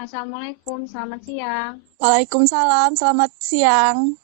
Assalamualaikum, selamat siang. Waalaikumsalam, selamat siang.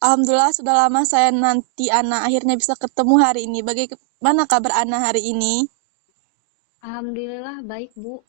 Alhamdulillah sudah lama saya nanti Ana akhirnya bisa ketemu hari ini. Bagaimana kabar Ana hari ini? Alhamdulillah baik, Bu.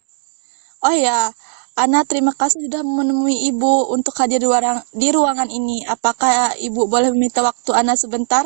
Oh ya, Ana terima kasih sudah menemui Ibu untuk hadir di ruangan ini. Apakah Ibu boleh meminta waktu Ana sebentar?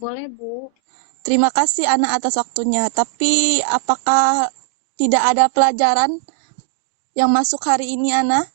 Boleh, Bu. Terima kasih Ana atas waktunya. Tapi apakah tidak ada pelajaran yang masuk hari ini Ana?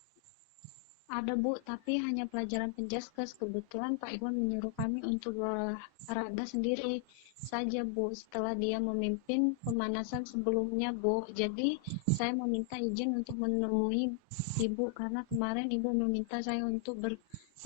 Ada, Bu, tapi hanya pelajaran penjaskes. Kebetulan Pak Iwan menyuruh kami untuk berolahraga sendiri saja, Bu. Setelah dia memimpin pemanasan sebelumnya, Bu. Jadi, saya meminta izin untuk menemui Ibu karena kemarin Ibu meminta saya untuk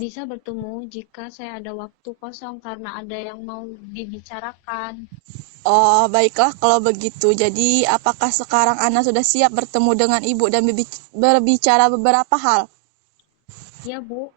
bisa bertemu jika saya ada waktu kosong karena ada yang mau dibicarakan. Oh, baiklah kalau begitu. Jadi, apakah sekarang Ana sudah siap bertemu dengan Ibu dan berbicara beberapa hal? Ya, Bu,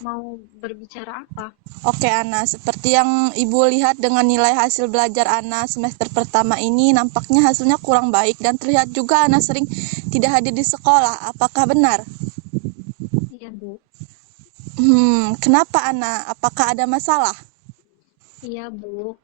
mau berbicara apa? Oke, Ana. Seperti yang Ibu lihat dengan nilai hasil belajar Ana semester pertama ini, nampaknya hasilnya kurang baik dan terlihat juga Ana sering tidak hadir di sekolah. Apakah benar? Iya, Bu. Kenapa Ana? Apakah ada masalah? Iya, Bu.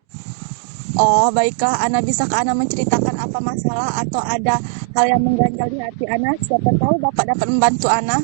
Oh, baiklah. Ana bisakah Ana menceritakan apa masalah atau ada hal yang mengganjal di hati Ana? Siapa tahu Bapak dapat membantu Ana.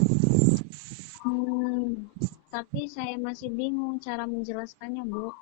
Hmm, tapi saya masih bingung cara menjelaskannya, Bu.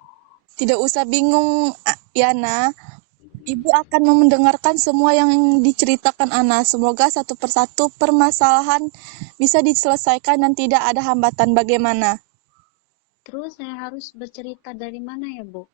Tidak usah bingung, Yana. Ibu akan mendengarkan semua yang diceritakan Ana. Semoga satu persatu permasalahan bisa diselesaikan dan tidak ada hambatan. Bagaimana? Terus saya harus bercerita dari mana ya, Bu?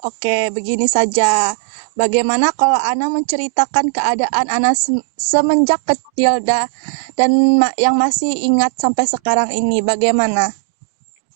Oke, begini saja. Bagaimana kalau Ana menceritakan keadaan Ana semenjak kecil dan yang masih ingat sampai sekarang ini? Bagaimana?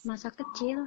Masa kecil,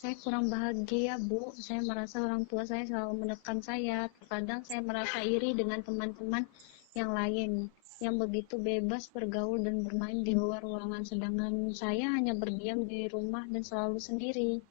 saya kurang bahagia, Bu. Saya merasa orang tua saya selalu menekan saya. Terkadang saya merasa iri dengan teman-teman yang lain yang begitu bebas bergaul dan bermain di luar ruangan, sedangkan saya hanya berdiam di rumah dan selalu sendiri.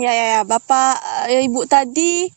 Ya. Bapak, Ibu tadi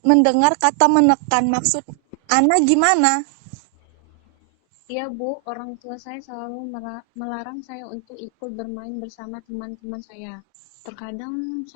mendengar kata menekan. Maksud Ana gimana? Iya, Bu, orang tua saya selalu melarang saya untuk ikut bermain bersama teman-teman saya. Terkadang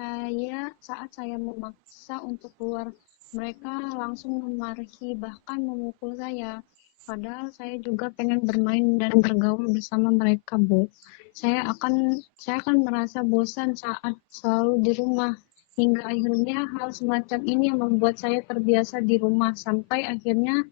saat saya memaksa untuk keluar, mereka langsung memarahi bahkan memukul saya. Padahal saya juga pengen bermain dan bergaul bersama mereka, Bu. Saya akan merasa bosan saat selalu di rumah. Hingga akhirnya hal semacam ini yang membuat saya terbiasa di rumah sampai akhirnya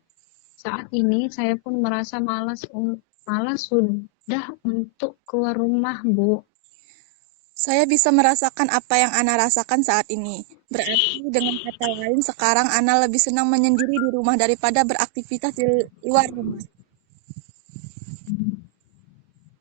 saat ini saya pun merasa malas sudah untuk keluar rumah, Bu. Saya bisa merasakan apa yang Ana rasakan saat ini. Berarti dengan kata lain, sekarang Ana lebih senang menyendiri di rumah daripada beraktivitas di luar rumah.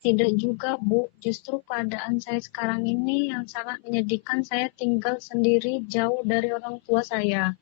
Tidak juga, Bu. Justru keadaan saya sekarang ini yang sangat menyedihkan. Saya tinggal sendiri jauh dari orang tua saya.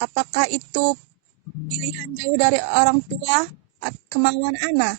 Apakah itu pilihan jauh dari orang tua atau kemauan Ana?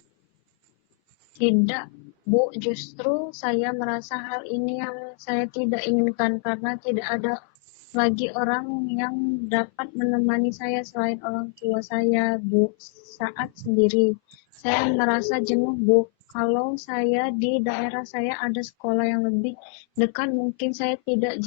Tidak, Bu. Justru saya merasa hal ini yang saya tidak inginkan karena tidak ada lagi orang yang dapat menemani saya selain orang tua saya, Bu. Saat sendiri, saya merasa jenuh, Bu. Kalau saya di daerah saya ada sekolah yang lebih dekat, mungkin saya tidak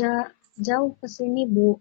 jauh ke sini, Bu.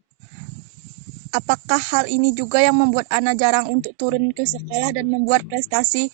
Apakah hal ini juga yang membuat Ana jarang untuk turun ke sekolah dan membuat prestasi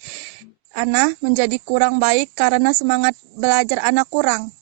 Ana menjadi kurang baik karena semangat belajar Ana kurang?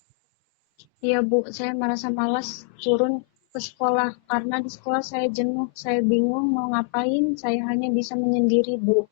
Iya, Bu, saya merasa malas turun ke sekolah karena di sekolah saya jenuh, saya bingung mau ngapain, saya hanya bisa menyendiri, Bu.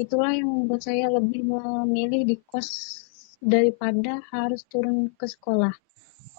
Itulah yang membuat saya lebih memilih di kos daripada harus turun ke sekolah.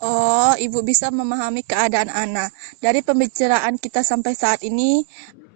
Oh, Ibu bisa memahami keadaan Ana. Dari pembicaraan kita sampai saat ini,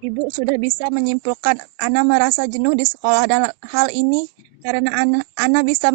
Ibu sudah bisa menyimpulkan Ana merasa jenuh di sekolah dan hal ini karena Ana bisa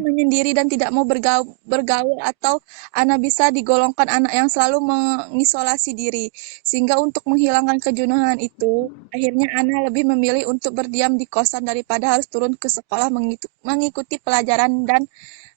menyendiri dan tidak mau bergaul atau Ana bisa digolongkan anak yang selalu mengisolasi diri. Sehingga untuk menghilangkan kejenuhan itu, akhirnya Ana lebih memilih untuk berdiam di kosan daripada harus turun ke sekolah mengikuti pelajaran dan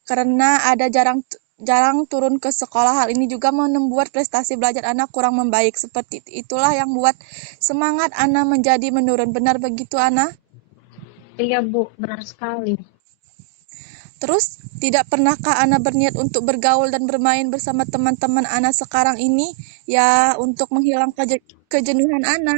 karena ada jarang turun ke sekolah, hal ini juga membuat prestasi belajar anak kurang membaik. Seperti itulah yang membuat semangat Ana menjadi menurun. Benar begitu, Ana? Iya Bu, benar sekali. Terus, tidak pernahkah Ana berniat untuk bergaul dan bermain bersama teman-teman Ana sekarang ini, ya untuk menghilangkan kejenuhan Ana?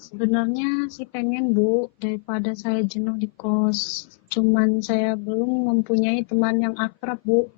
Sebenarnya sih pengen Bu, daripada saya jenuh di kos. Cuman saya belum mempunyai teman yang akrab Bu.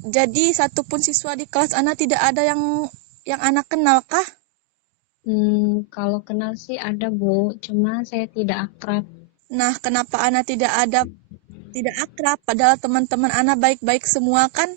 Jadi, satupun siswa di kelas Ana tidak ada yang Ana kenal kah? Kalau kenal sih ada Bu, cuma saya tidak akrab. Nah, kenapa Ana tidak akrab, padahal teman-teman Ana baik-baik semua kan?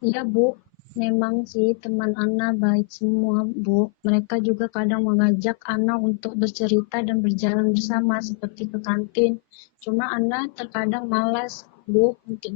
Iya Bu, memang sih teman Ana baik semua Bu. Mereka juga kadang mengajak Ana untuk bercerita dan berjalan bersama seperti ke kantin. Cuma Ana terkadang malas Bu untuk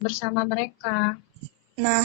bersama mereka. Nah,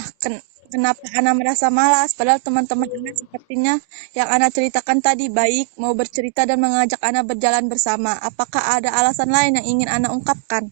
kenapa Ana merasa malas, padahal teman-teman Ana sepertinya yang Ana ceritakan tadi baik, mau bercerita dan mengajak Ana berjalan bersama. Apakah ada alasan lain yang ingin Ana ungkapkan?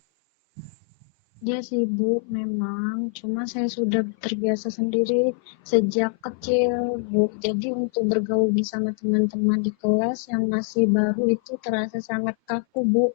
Dia sibuk memang, cuma saya sudah terbiasa sendiri sejak kecil, Bu. Jadi untuk bergaul bersama teman-teman di kelas yang masih baru itu terasa sangat kaku, Bu.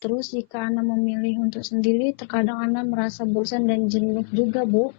Terus jika Ana memilih untuk sendiri, terkadang Ana merasa bosan dan jenuh juga, Bu.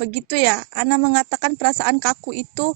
Begitu ya. Ana mengatakan perasaan kaku itu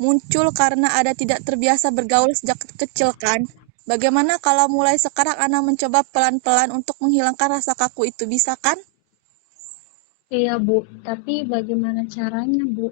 muncul karena ada tidak terbiasa bergaul sejak kecil kan? Bagaimana kalau mulai sekarang Ana mencoba pelan-pelan untuk menghilangkan rasa kaku itu, bisa kan? Iya, Bu. Tapi bagaimana caranya, Bu?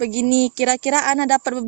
Begini, kira-kira Ana dapat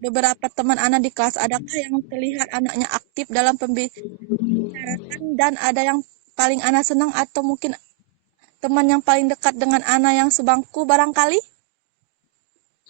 beberapa teman Ana di kelas. Adakah yang terlihat anaknya aktif dalam pembicarakan dan ada yang paling Ana senang atau mungkin teman yang paling dekat dengan Ana yang sebangku barangkali?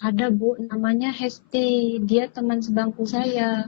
Ada, Bu. Namanya Hesti. Dia teman sebangku saya.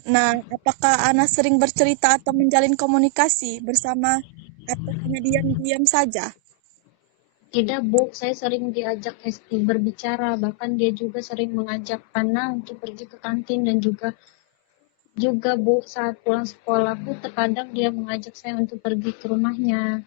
Nah, apakah Ana sering bercerita atau menjalin komunikasi bersama atau hanya diam-diam saja? Tidak, Bu. Saya sering diajak Hesti berbicara. Bahkan dia juga sering mengajak Ana untuk pergi ke kantin dan juga Bu, saat pulang sekolah pun terkadang dia mengajak saya untuk pergi ke rumahnya.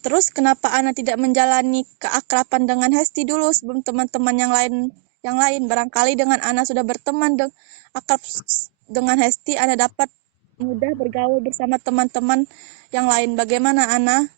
Terus kenapa Ana tidak menjalani keakraban dengan Hesti dulu sebelum teman-teman yang lain? Barangkali dengan Ana sudah berteman akrab dengan Hesti, Ana dapat mudah bergaul bersama teman-teman yang lain. Bagaimana Ana?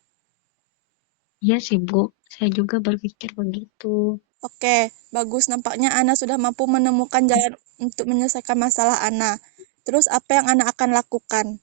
Iya sih Bu, saya juga berpikir begitu. Oke, bagus. Nampaknya Ana sudah mampu menemukan jalan untuk menyelesaikan masalah Ana. Terus apa yang Ana akan lakukan?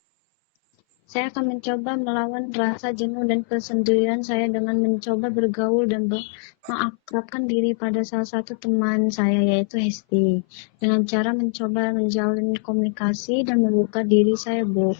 Saya akan mencoba melawan rasa jenuh dan kesendirian saya dengan mencoba bergaul dan mengakrabkan diri pada salah satu teman saya yaitu Hesti. Dengan cara mencoba menjalin komunikasi dan membuka diri saya, Bu.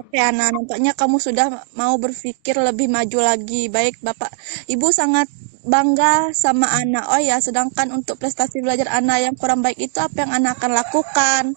Oke, Ana, nampaknya kamu sudah mau berpikir lebih maju lagi. Baik, Bapak, Ibu sangat bangga sama Ana. Oh ya, sedangkan untuk prestasi belajar Ana yang kurang baik itu apa yang Ana akan lakukan?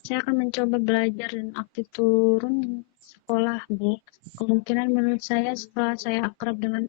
Saya akan mencoba belajar dan aktif turun sekolah, Bu. Kemungkinan menurut saya setelah saya akrab dengan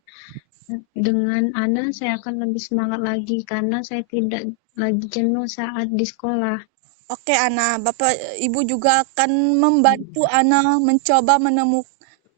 Ana, saya akan lebih semangat lagi karena saya tidak lagi jenuh saat di sekolah. Oke, Ana, Bapak Ibu juga akan membantu Ana mencoba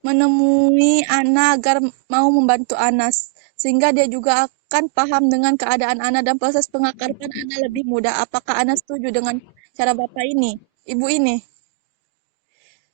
menemui Ana agar mau membantu Ana sehingga dia juga akan paham dengan keadaan Ana dan proses pengakarapan Ana lebih mudah. Apakah Ana setuju dengan cara Bapak ini? Ibu ini?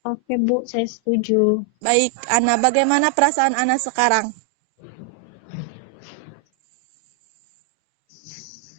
Oke, Bu, saya setuju. Baik, Ana, bagaimana perasaan Ana sekarang?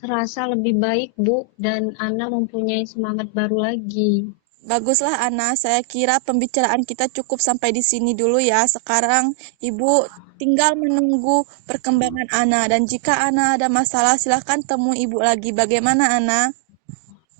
Rasa lebih baik, Bu, dan Ana mempunyai semangat baru lagi. Baguslah, Ana. Saya kira pembicaraan kita cukup sampai di sini dulu ya. Sekarang Ibu tinggal menunggu perkembangan Ana. Dan jika Ana ada masalah, silahkan temui Ibu lagi. Bagaimana, Ana?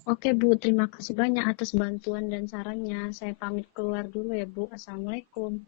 Oke, Bu, terima kasih banyak atas bantuan dan sarannya. Saya pamit keluar dulu ya, Bu. Assalamualaikum.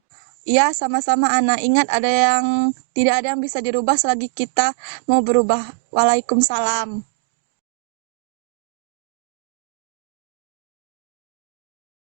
Ya, sama-sama, Ana. Ingat, tidak ada yang bisa dirubah selagi kita mau berubah. Waalaikumsalam.